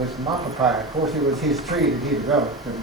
was my papaya. Of course, it was his tree that he developed, but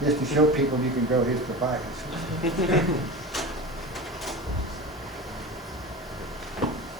just to show people you can grow his papayas.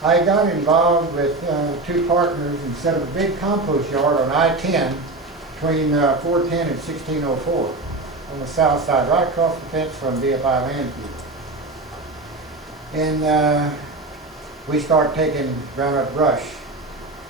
I got involved with two partners and set up a big compost yard on I-10 between 410 and 1604 on the south side, right across the fence from BFI Landfill. And we started taking ground up brush,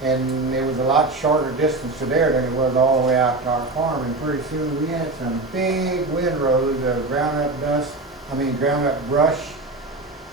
and it was a lot shorter distance to there than it was all the way out to our farm, and pretty soon we had some big windrows of ground up brush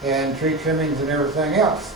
and tree trimmings and everything else.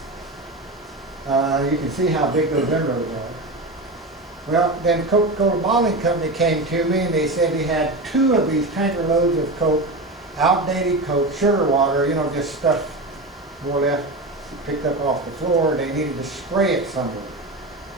You can see how big those windrows are. Well, then Coca-Cola Bottling Company came to me and they said they had 2 of these tanker loads of Coke, outdated Coke, sugar water, you know, just stuff more or less picked up off the floor. They needed to spray it somewhere.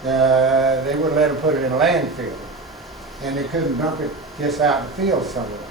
They wouldn't let them put it in a landfill, and they couldn't dump it just out in the field somewhere.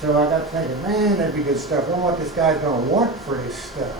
So I got thinking, man, that'd be good stuff. I wonder what this guy's going to want for this stuff.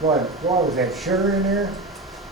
What was that, sugar in there?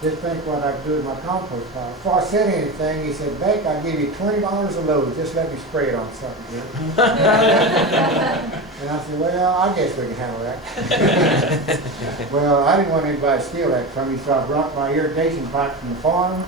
Just think what I could do with my compost pile. Before I said anything, he said, Beck, I'll give you $20 a load. Just let me spray it on something good. And I said, well, I guess we can handle that. Well, I didn't want anybody to steal that from me, so I brought my irrigation pipe from the farm,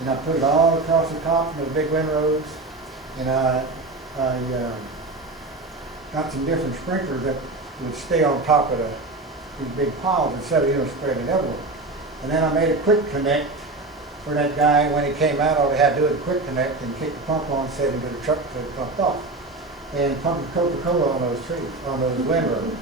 and I put it all across the top of the big windrows, and I got some different sprinklers that would stay on top of these big piles instead of spreading it everywhere. And then I made a quick connect for that guy. When he came out, all he had to do was a quick connect and kick the pump on, set into the truck to pump off, and pump Coca-Cola on those trees, on those windrows.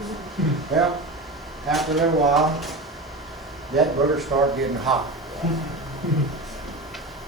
Well, after a little while, that booger started getting hot.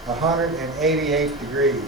188 degrees.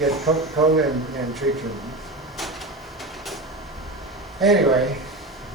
Just Coca-Cola and tree trimmings. Anyway,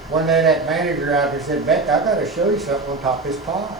one day that manager out there said, Beck, I got to show you something on top of this pile.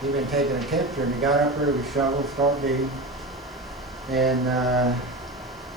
He'd been taking a temperature, and he got up there with a shovel, started digging, and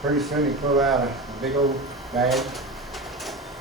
pretty soon he pulled out a big old bag.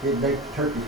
He'd baked the turkey.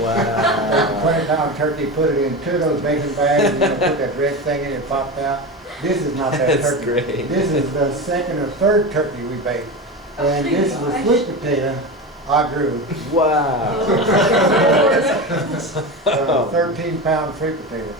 Wow. 20-pound turkey, put it in 2 of those baking bags, and put that red thing in it, popped out. This is not that That's turkey. great. This is the 2nd or 3rd turkey we baked. And this is a sweet potato I grew. Wow. 13-pound sweet potato.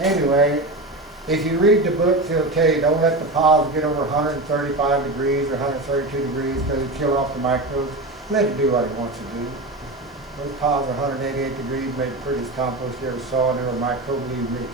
Anyway, if you read the books, it'll tell you don't let the piles get over 135 degrees or 132 degrees because it'll kill off the microbes. Let it do what it wants to do. Those piles are 188 degrees, made the prettiest compost you ever saw, and they were microbially rich.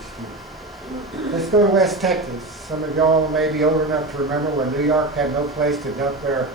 Let's go to West Texas. Some of y'all may be old enough to remember when New York had no place to dump their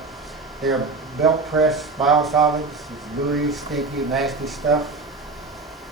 belt press biosolids. It's gooey, stinky, nasty stuff.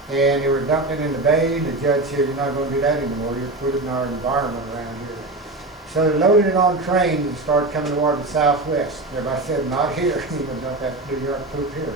And they were dumping it in the bay, and the judge said, you're not going to do that anymore. You're polluting our environment around here. So they loaded it on trains and started coming toward the southwest. Everybody said, not here. You're going to dump that New York poop here.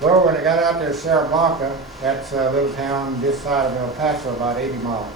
Well, when they got out there to Sierra Blanca, that's a little town this side of El Paso, about 80 miles.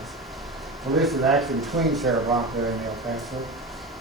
Well, this is actually between Sierra Blanca and El Paso.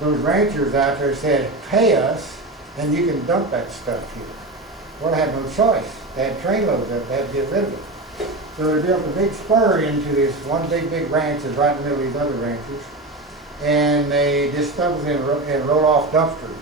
Those ranchers out there said, pay us, and you can dump that stuff here. Well, they had no choice. They had trainloads up. They had to get rid of it. So they built a big spur into this one big ranch that's right in the middle of these other ranches. And they just stuck it in and roll off dumpsters.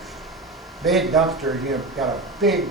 Big dumpsters, got a big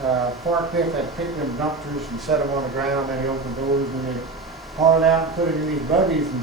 forklift that picked them dumpsters and set them on the ground, and they opened doors and they haul it out and put it in these buggies and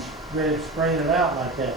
spraying it out like that.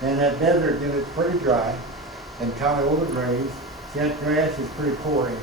And that desert, it's pretty dry and kind of overgrazed. See, that grass is pretty poor in it.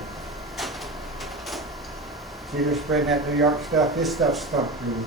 See, they're spreading that New York stuff. This stuff stunk really.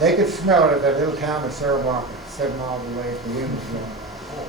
They could smell it at that little town of Sierra Blanca, 7 miles away from the wind was blowing out.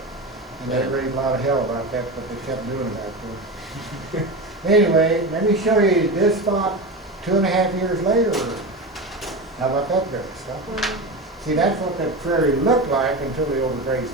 And they raised a lot of hell about that, but they kept doing it out there. Anyway, let me show you this spot 2.5 years later. How about that dirt stuff? See, that's what that prairie looked like until they overgrazed it.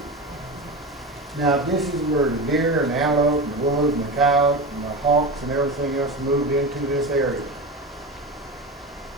Now, this is where the deer and the antelope and the wolves and the cows and the hawks and everything else moved into this area.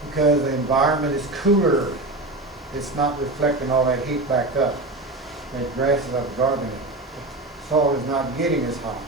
Because the environment is cooler. It's not reflecting all that heat back up. That grass is absorbing it. Soil is not getting as hot.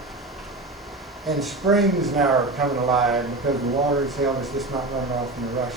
And springs now are coming alive because the water is held, it's just not running off in a rush.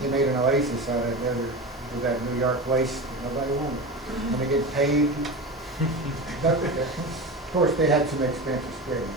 They made an oasis out of that desert with that New York waste that nobody wanted. And they get paved. Of course, they had some expensive springs.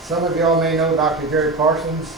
Some of y'all may know Dr. Jerry Parsons.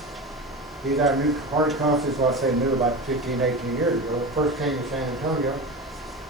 He's our new horticulturist, well I say new, about 15, 18 years ago. First came to San Antonio.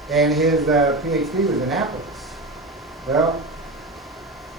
And his PhD was in apples. Well,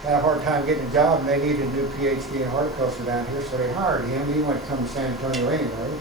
had a hard time getting a job, and they needed a new PhD in horticulture down here, so they hired him. He wanted to come to San Antonio anyway.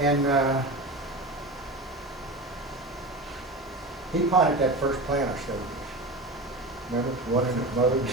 And he potted that first plant I showed you. Remember, one in the mode?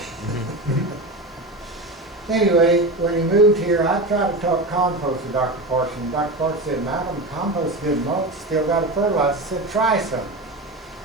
Anyway, when he moved here, I tried to talk compost to Dr. Parsons. Dr. Parsons said, Malcom, compost is good mulch, still got to fertilize. I said, try some.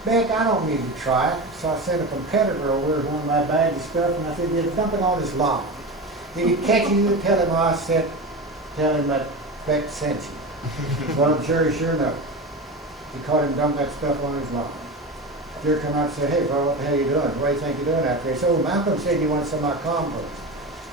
Beck, I don't need to try it. So I sent a competitor over with one of my bags of stuff, and I said, yeah, dump it on his lawn. If he catches you, tell him I said, tell him that Beck sent you. Well, Jerry sure enough. He caught him dumping that stuff on his lawn. Jerry come out and said, hey, bro, what the hell are you doing? What do you think you're doing out there? He said, well, Malcom said you wanted some of my compost.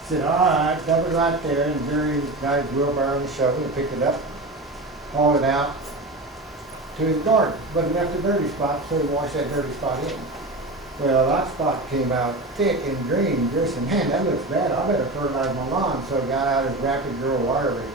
I said, all right, dump it right there. And Jerry got his wheelbarrow and the shovel and picked it up, hauled it out to his garden, but he left a dirty spot, so he washed that dirty spot in. Well, that spot came out thick and green. Jerry said, man, that looks bad. I better fertilize my lawn. So he got out his rapid grow wire rig.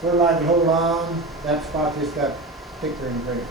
Fertilized the whole lawn. That spot just got thicker and greener.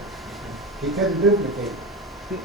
He couldn't duplicate it.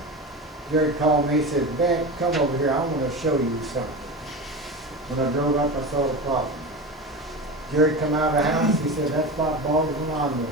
Jerry called me and said, Beck, come over here. I want to show you something. When I drove up, I saw the problem. Jerry come out of the house. He said, that spot bothers the lawnmower.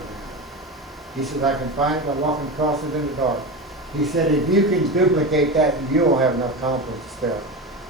He says, I can find it by walking across it in the dark. He said, if you can duplicate that, you'll have enough compost to spell.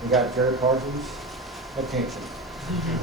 We got Jerry Parsons' attention.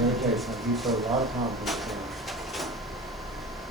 Let me tell you something, he sold a lot of compost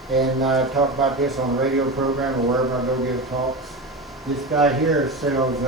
now. And I talk about this on the radio program or wherever I go give talks. This guy here sells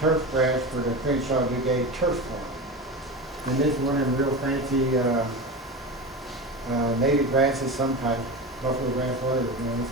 turf grass for the Crenshaw Brigade turf farm. And this is one of them real fancy native grasses, some type, buffalo grass, whatever it is.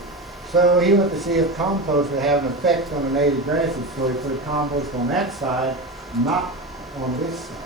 So he went to see if compost would have an effect on the native grasses, so he put compost on that side, not on this side.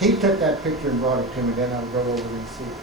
He took that picture and brought it to me, then I'll go over and see it.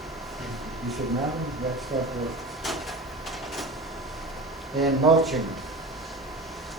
He said, Malcom, that stuff works. And mulching.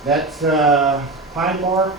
That's pine bark,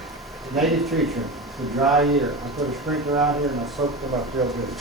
native tree trim. It's a dry year. I put a sprinkler out here and I soaked them up real good.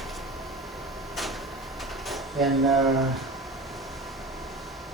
And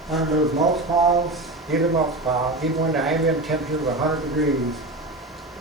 under those mulch piles, here's a mulch pile, even when the ambient temperature was 100 degrees,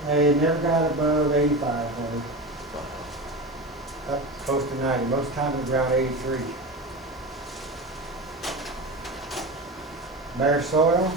they never got above 85, up close to 90. Most times it's around 83. Bare soil,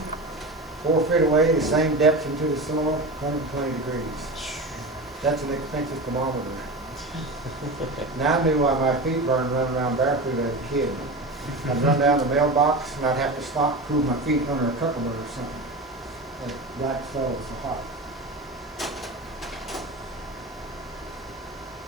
4 feet away, the same depth into the soil, 120 degrees. That's an expensive thermometer. Now I knew why my feet burned running around barefoot as a kid. I'd run down the mailbox and I'd have to stop, cool my feet under a cucumber or something. That black soil was so hot.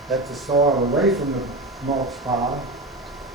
That's the soil away from the mulch pile.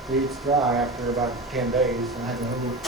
See, it's dry after about 10 days. And I had to hold.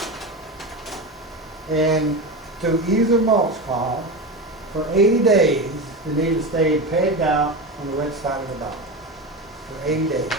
And to either mulch pile, for 80 days, the needle stayed pegged out on the wet side of the dog. For 80 days.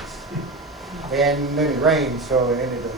And then it rained, so it ended up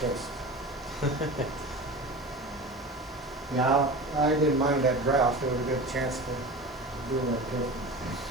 just. Yeah, I didn't mind that drought. It was a good chance to do that too.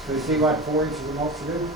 So you see what 4 inches of mulch to do?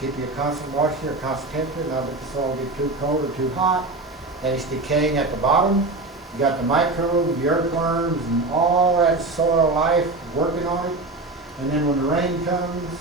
Keep your constant moisture, constant temperature, not let the soil get too cold or too hot. And it's decaying at the bottom. You got the microbes, the earthworms, and all that soil life working on it. And then when the rain comes,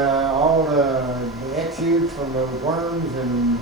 all the exudes from the worms and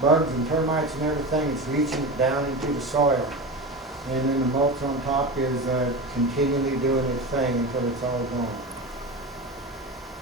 bugs and termites and everything, it's leaching it down into the soil. And then the mulch on top is continually doing its thing until it's all gone.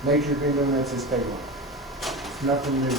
Nature's been doing that since day one. It's nothing new.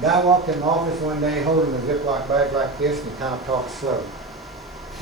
Guy walked in the office one day holding a Ziploc bag like this, and he kind of talked slow.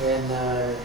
And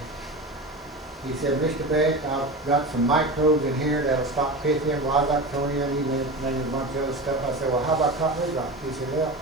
he said, Mr. Beck, I've got some microbes in here that'll stop Pythium, Rhizoctonia, and he named a bunch of other stuff. I said, well, how about cotton root rot? He said, well,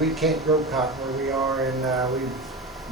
we can't grow cotton where we are, and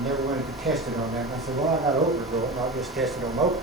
Never went to test it on that. And I said, well, I got okra growing, I'll just test it on okra.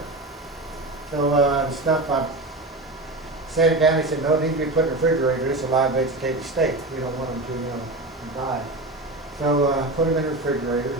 So the stuff, I set it down. He said, no, it needs to be put in the refrigerator. It's a live vegetative state. We don't want them to, die. So I put them in the refrigerator,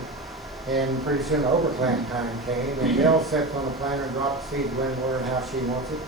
and pretty soon the okra plant time came, and Dell sits on the planter and dropped the seeds when, where, and how she wants it.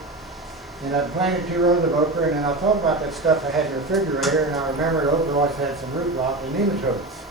And I planted 2 rows of okra, and then I thought about that stuff I had in the refrigerator, and I remembered okra always had some root rot and nematodes.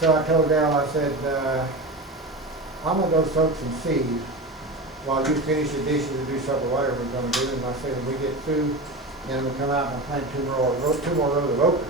So I told Dell, I said, I'm going to go soak some seed while you finish the dishes and do supper, whatever we're going to do. And I said, when we get through, then I'm going to come out and I'll plant 2 more rows of okra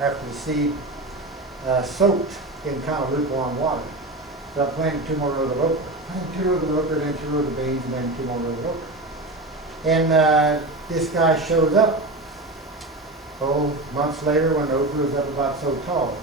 after the seed soaked in kind of lukewarm water. So I planted 2 more rows of okra. Planted 2 rows of okra, then 2 rows of beans, and then 2 more rows of okra. And this guy shows up, months later when the okra was up about so tall.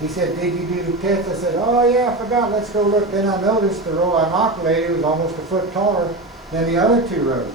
He said, did you do the test? I said, oh yeah, I forgot, let's go look. Then I noticed the row I inoculated was almost a foot taller than the other 2 rows.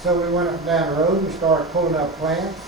So we went up down the road and started pulling up plants.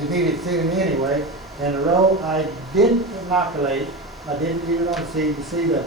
It needed thinning anyway. And the row I didn't inoculate, I didn't leave it on the seed. You see the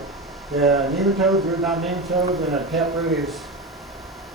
nematodes, root not nematodes, and the taproot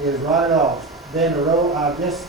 is rotted off. Then the row I just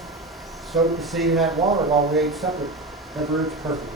soaked the seed in that water while we ate supper. That root's perfect.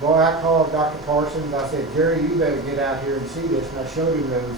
Boy, I called Dr. Parsons. I said, Jerry, you better get out here and see this. And I showed him those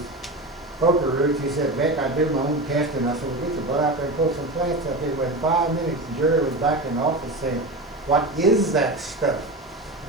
okra roots. He said, Beck, I do my own testing. I said, well, get your butt out there and pull some plants up here. Within 5 minutes, Jerry was back in the office saying, what is that stuff?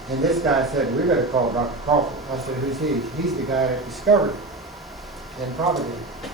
And this guy said, we better call Dr. Crawford. I said, who's he? He's the guy that discovered it and propagated it.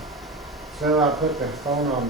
So I put the phone on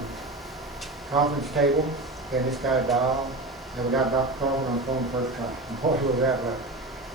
conference table, and this guy dialed, and we got Dr. Crawford on the phone the first time. And boy, was that right.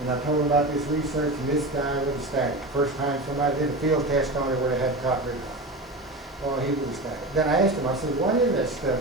And I told him about this research, and this guy was ecstatic. First time somebody did a field test on it where they had cotton root on. Well, he was ecstatic. Then I asked him, I said, what is that stuff?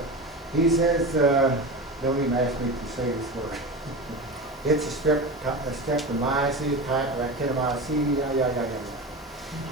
He says, don't even ask me to say this word. It's a streptomyces type of actinomyces,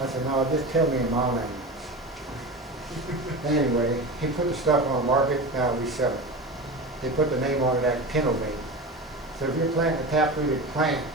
I said, no, just tell me in my language. Anyway, he put the stuff on the market, now we sell it. They put the name on it, actinovate. So if you're planting a taprooted plant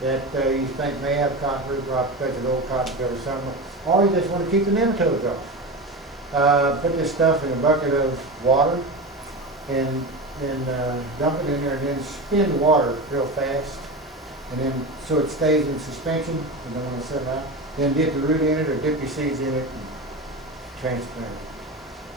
that you think may have cotton root rot because of old cotton bill or something, or you just want to keep the nematodes off, put this stuff in a bucket of water and dump it in there, and then spin the water real fast, and then so it stays in suspension. You don't want to set it out. Then dip the root in it or dip your seeds in it and transplant it.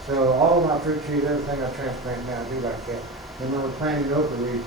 So all of my fruit trees, everything I transplant now, I do like that. And when we're planting okra, we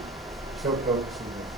soak okra in there.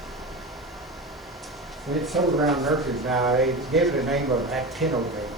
And it's sold around nurseries now. They give it a name of actinovate.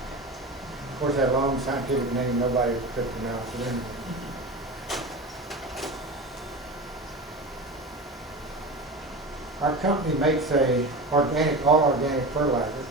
Of course, that long scientific name nobody could pronounce it anyway. Our company makes all organic fertilizer,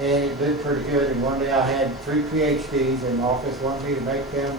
and it did pretty good. And one day I had 3 PhDs in the office wanting me to make them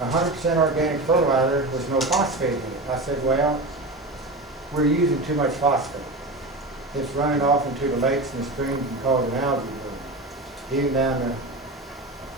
100% organic fertilizer with no phosphate in it. I said, well, we're using too much phosphate. It's running off into the lakes and the streams and causing algae bloom. Even down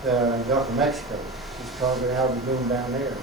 the Gulf of Mexico, it's causing algae bloom down there.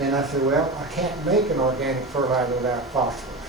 And I said, well, I can't make an organic fertilizer without phosphorus.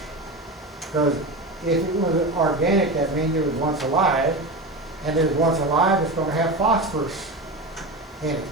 Because if it was organic, that means it was once alive. And if it's once alive, it's going to have phosphorus in it.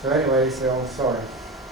So anyway, they said, oh, sorry,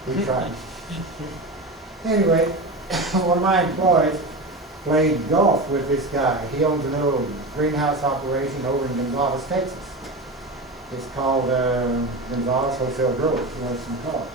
we tried. Anyway, one of my employees played golf with this guy. He owns a little greenhouse operation over in Gonzales, Texas. It's called Gonzales Wholesale Growers, you want some call.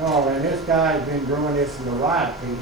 Oh, and this guy's been growing this in variety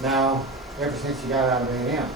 now ever since he got out of A&M.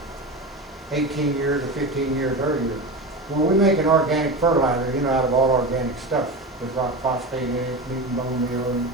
18 years or 15 years earlier. When we make an organic fertilizer, out of all organic stuff, with rock phosphate in it, meat and bone meal,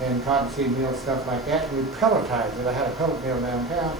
and cottonseed meal, stuff like that, we pelletize it. I had a pellet mill downtown.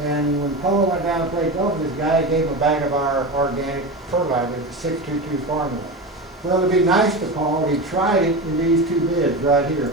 And when Paul went down to play golf with this guy, he gave him a bag of our organic fertilizer, the 622 formula. Well, it'd be nice to Paul, he tried it in these 2 beds right here.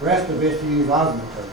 The rest of it, he used osmocote.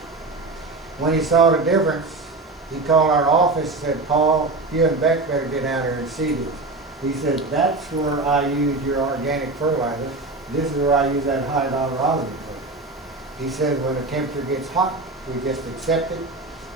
When he saw the difference, he called our office and said, Paul, you and Beck better get down there and see this. He said, that's where I use your organic fertilizer. This is where I use that high-dollar osmocote. He said, when the temperature gets hot, we just accept it,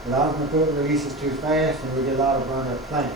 The osmocote releases too fast and we get a lot of burned up plant.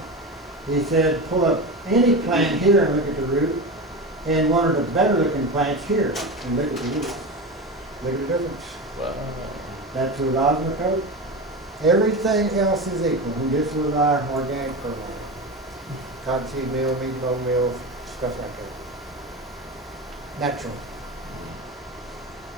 He said, pull up any plant here and look at the root, and one of the better looking plants here and look at the root. Look at the difference. Wow. That's with osmocote. Everything else is equal. And this was our organic fertilizer. Cottonseed meal, meatball meal, stuff like that. Natural.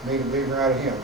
Made a believer out of him.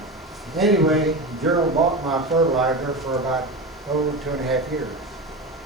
Anyway, Gerald bought my fertilizer for about, 2.5 years.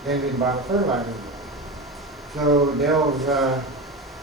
Then he didn't buy the fertilizer anymore. So Dell's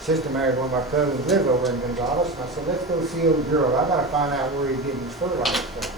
sister married one of my cousins, lived over in Gonzales, and I said, let's go see old Gerald. I gotta find out where he's getting his fertilizer from.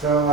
So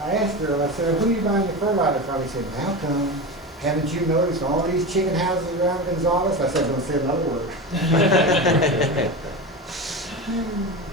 I asked Gerald, I said, who are you buying your fertilizer from? He said, Malcom, haven't you noticed all these chicken houses around Gonzales? I said, don't say another word.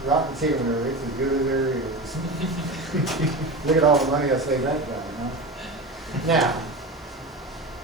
Rotten chicken, it's as good as there is. Look at all the money I saved that guy, huh? Now,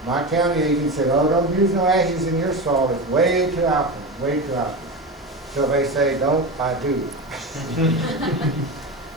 my county agent said, oh, don't use no ashes in your soil, it's way too alkaline, way too alkaline. So they say, don't, I do.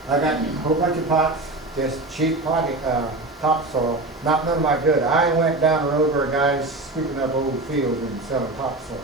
I got a whole bunch of pots, just cheap topsoil, not none of my good. I went down the road where guys scooping up old fields and selling topsoil.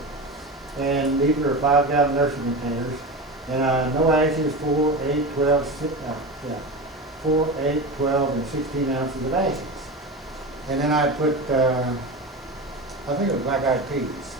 And these were 5-gallon nursery containers. And no ashes, 4, 8, 12, 4, 8, 12, and 16 ounces of ashes. And then I put, I think it was black-eyed peas,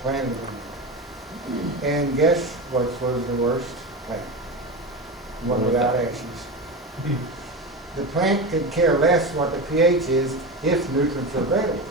planted them. And guess what was the worst plant? One without ashes. The plant could care less what the pH is if nutrients are available.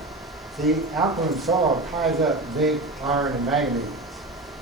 See, alkaline soil ties up zinc, iron, and manganese,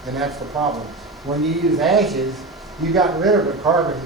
and that's the problem. When you use ashes, you got rid of the carbon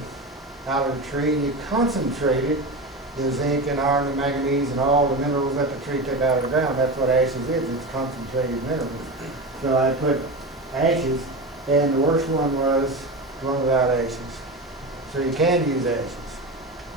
out of the tree, and you concentrated the zinc and iron and manganese and all the minerals that the tree took out of the ground. That's what ashes is, it's concentrated minerals. So I put ashes, and the worst one was one without ashes. So you can use ashes,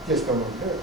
just don't do it.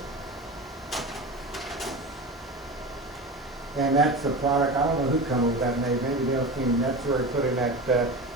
And that's the product, I don't know who come up with that name, maybe they'll think that's where he put in that,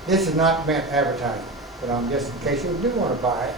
this is not meant advertising, but I'm just in case you do want to buy it.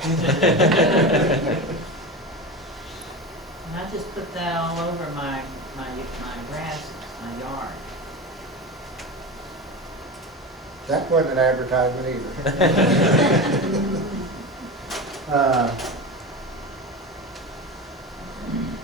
And I just put that all over my grasses, my yard. That wasn't an advertisement either.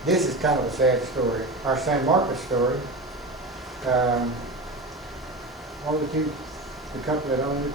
This is kind of a sad story. Our San Marcos story. What were the couple that owned it?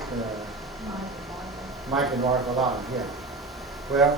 Mike and Martha Long, yeah. Well,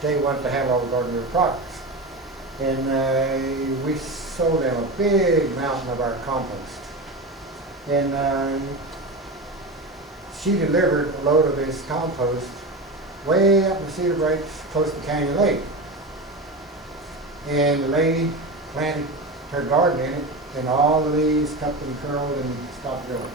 they wanted to have all the gardening products. And we sold them a big mountain of our compost. And she delivered a load of this compost way up in the Cedar Breaks, close to Canyon Lake. And the lady planted her garden in it, and all the leaves cupped and curled and stopped growing.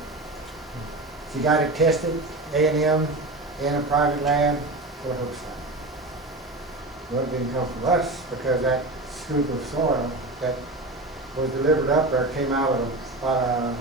She got it tested, A&M, in a private lab for a herbicide. Well, it didn't come from us because that scoop of soil that was delivered up there came out of a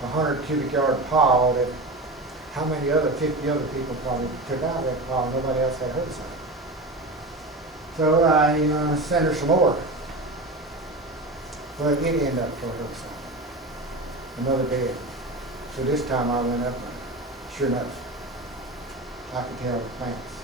100 cubic yard pile that how many other 50 other people probably took out of that pile. Nobody else had herbicide. So I sent her some more. But it ended up for herbicide. Another bed. So this time I went up there. Sure enough, I could tell the plants.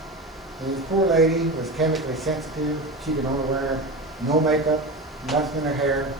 And this poor lady was chemically sensitive. She could only wear no makeup, nothing in her hair,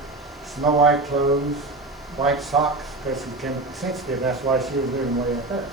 snow white clothes, white socks, because she's chemically sensitive. That's why she was living way up there.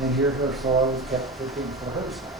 And here her soil was kept looking for herbicide.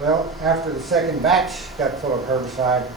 Well, after the second batch got full of herbicide,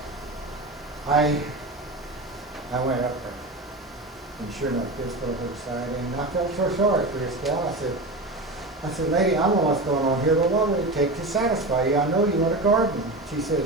I went up there. And sure enough, it was full of herbicide. And I felt so sorry for this gal. I said, lady, I don't know what's going on here, but what would it take to satisfy you? I know you want a garden. She said,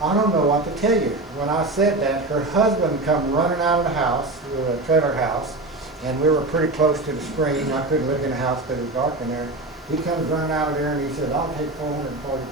I don't know what to tell you. When I said that, her husband come running out of the house, a trailer house, and we were pretty close to the spring. I couldn't look in the house because it was dark in there. He comes running out of there and he said, I'll take $440.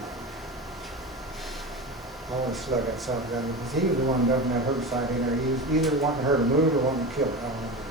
I want to slug that son of a gun because he was the one that doesn't have herbicide in there. He was either wanting her to move or wanting to kill it. I don't know what it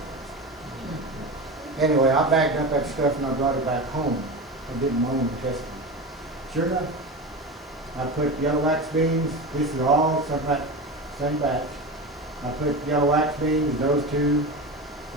was. Anyway, I bagged up that stuff and I brought it back home. I did my own testing. Sure enough, I put yellow wax beans, this is all something like same batch. I put yellow wax beans, those two,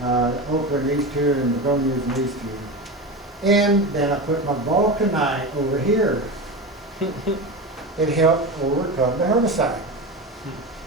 okra in these two, and begonias in these two. And then I put my vulcanite over here. It helped overcome the herbicide.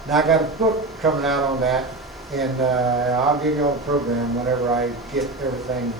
Now I got a book coming out on that, and I'll give you all the program whenever I get everything.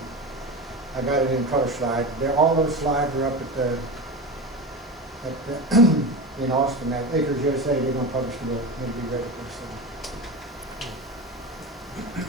I got it in color slides. All those slides are up at the in Austin at Acres USA. They're going to publish the book. It'll be ready for soon.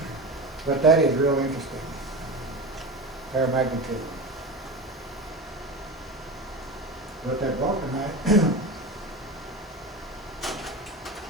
But that is real interesting. Paramagnetism. But that vulcanite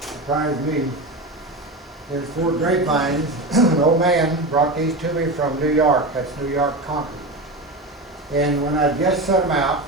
surprised me. There's 4 grapevines. An old man brought these to me from New York. That's New York Concord. And when I just set them out,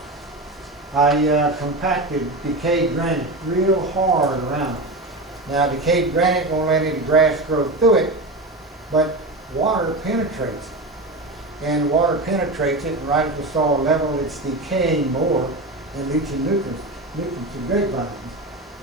I compacted decayed granite real hard around it. Now decayed granite won't let any grass grow through it, but water penetrates it. And water penetrates it, and right at the soil level it's decaying more and leaching nutrients to grapevines.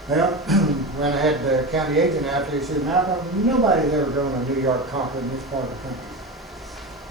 Well, when I had the county agent out there, he said, Malcom, nobody's ever grown a New York Concord in this part of the country.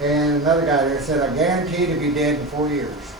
And another guy there said, I guarantee to be dead in 4 years.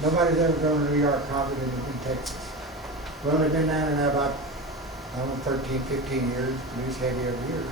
Nobody's ever grown a New York Concord in Texas. Well, they've been down there now about, 13, 15 years, produce heavy every year.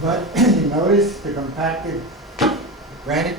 But you notice the compacted granite,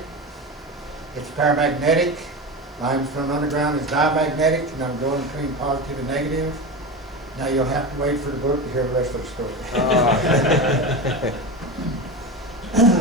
it's paramagnetic. Limestone underground is diamagnetic, and I'm going between positive and negative. Now you'll have to wait for the book to hear the rest of the story.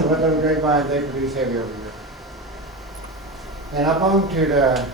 What those grapevines, they produce heavy every year. And I belong to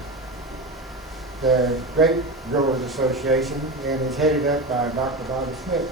the Grape Growers Association, and it's headed up by Dr. Bobby Smith.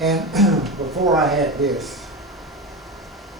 And before I had this,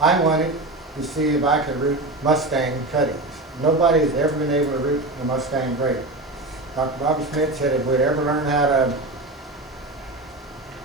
I wanted to see if I could root Mustang cuttings. Nobody has ever been able to root a Mustang grape. Dr. Bobby Smith said if we'd ever learn how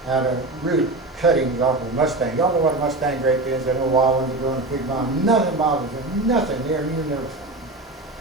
to root cuttings off of a Mustang. Y'all know what a Mustang grape is, that little wild ones that grow in a big bomb. Nothing bothers them, nothing. They're immune to everything.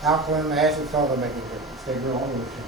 Alkaline, acid, all that make a difference. They grow all over Texas.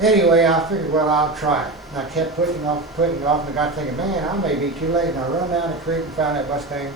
Anyway, I figured, well, I'll try it. And I kept putting it off, and I got thinking, man, I may be too late. And I run down the creek and found that Mustang.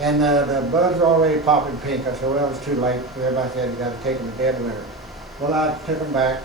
And the buds are already popping pink. I said, well, it's too late. Everybody said you got to take them in dead winter. Well, I took them back,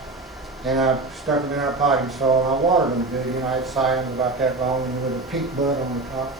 and I stuck them in our potting soil, and I watered them good. You know, I had silence about that long, and with a pink bud on the top.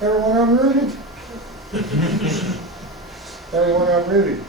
Every one of them rooted. Every one of them rooted.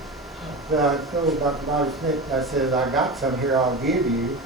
So I told Dr. Bobby Smith, I said, I got some here I'll give you.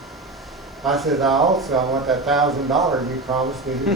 I said, I want that $1,000 you promised me to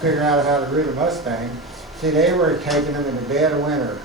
figure out how to root a Mustang. See, they were taking them in the dead of winter,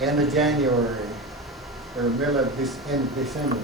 end of January, or middle of end of December.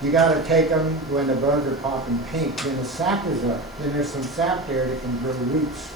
You got to take them when the buds are popping pink. Then the sap is up. Then there's some sap there that can grow roots.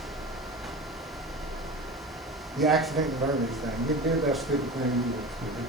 You accidentally learn these things. You do that stupid thing you do.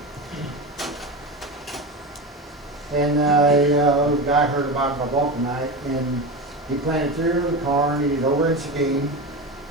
And a guy heard about my vulcanite, and he planted 3 rows of corn. He's over in Seguin.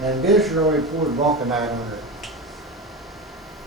And this really poured vulcanite under it.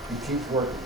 He keeps working.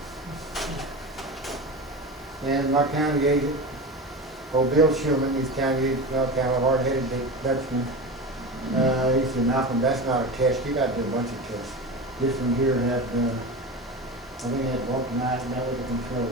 And my county agent, old Bill Schumann, he's county agent, kind of a hard-headed Dutchman. He said, Malcom, that's not a test. You got to do a bunch of tests. This one here had, I think it had vulcanite, and that was a control.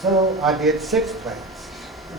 So I did 6 plants.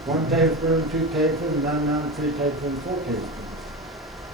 1 tablespoon, 2 tablespoons, none, 3 tablespoons, 4 tablespoons.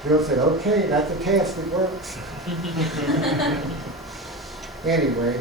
Bill said, okay, that's a test, it works. Anyway,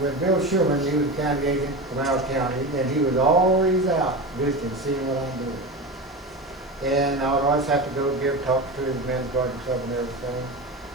with Bill Schumann, he was the county agent from our county, and he was always out visiting, seeing what I'm doing. And I would always have to go give talks to his men's garden club and everything.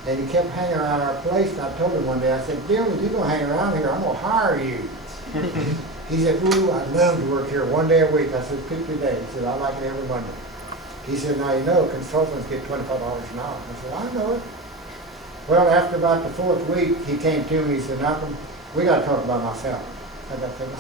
And he kept hanging around our place, and I told him one day, I said, Bill, if you're going to hang around here, I'm going to hire you. He said, ooh, I'd love to work here 1 day a week. I said, pick your day. He said, I like it every Monday. He said, now you know, consultants get $25 an hour. I said, I know it. Well, after about the 4th week, he came to me and he said, Malcom, we got to talk about my salary. I got to think,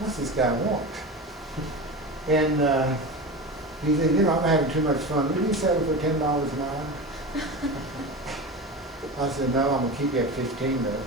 what's this guy want? And he said, you know, I'm having too much fun. Will you settle for $10 an hour? I said, no, I'm going to keep you at 15 though.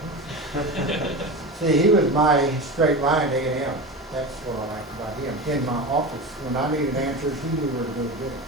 See, he was my straight line to A&M. That's what I liked about him. In my office, when I needed answers, he knew where to go to get them.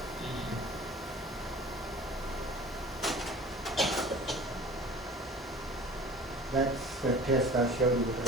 That's the test I showed you with the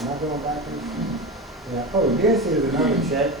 Am I going back in? Yeah. Oh, this is another check.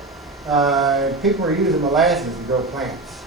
People are using molasses to grow plants.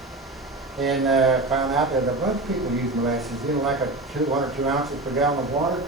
And found out that a bunch of people use molasses, like 1 or 2 ounces per gallon of water.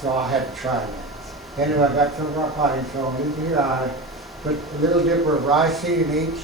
So I had to try that. Anyway, I got some of our potting soil in here. I put a little dipper of rice seed in each.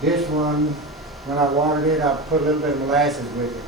This one, when I watered it, I put a little bit of molasses with it.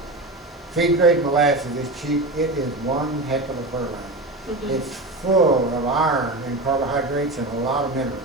Feed grade molasses is cheap. It is one heck of a fertilizer. It's full of iron and carbohydrates and a lot of minerals.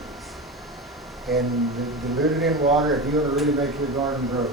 And diluted in water if you want to really make your garden grow.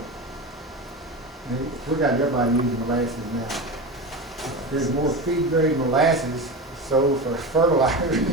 And we got everybody using molasses now. There's more feed grade molasses sold for fertilizer.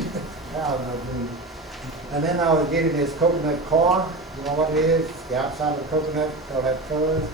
And then I was getting this coconut coir. You know what it is? The outside of the coconut, all that fuzz.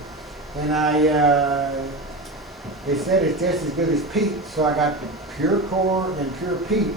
And they said it's just as good as peat, so I got the pure core and pure peat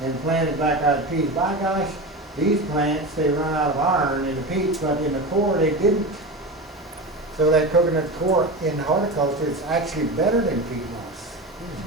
and planted back out of peat. By gosh, these plants, they run out of iron in the peat, but in the core they didn't. So that coconut core in horticulture is actually better than peat moss.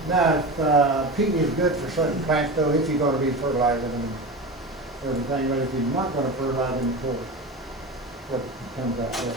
Now, if, peat is good for certain plants though, if you're going to be fertilizing them and everything, but if you're not going to fertilize them, what comes out there.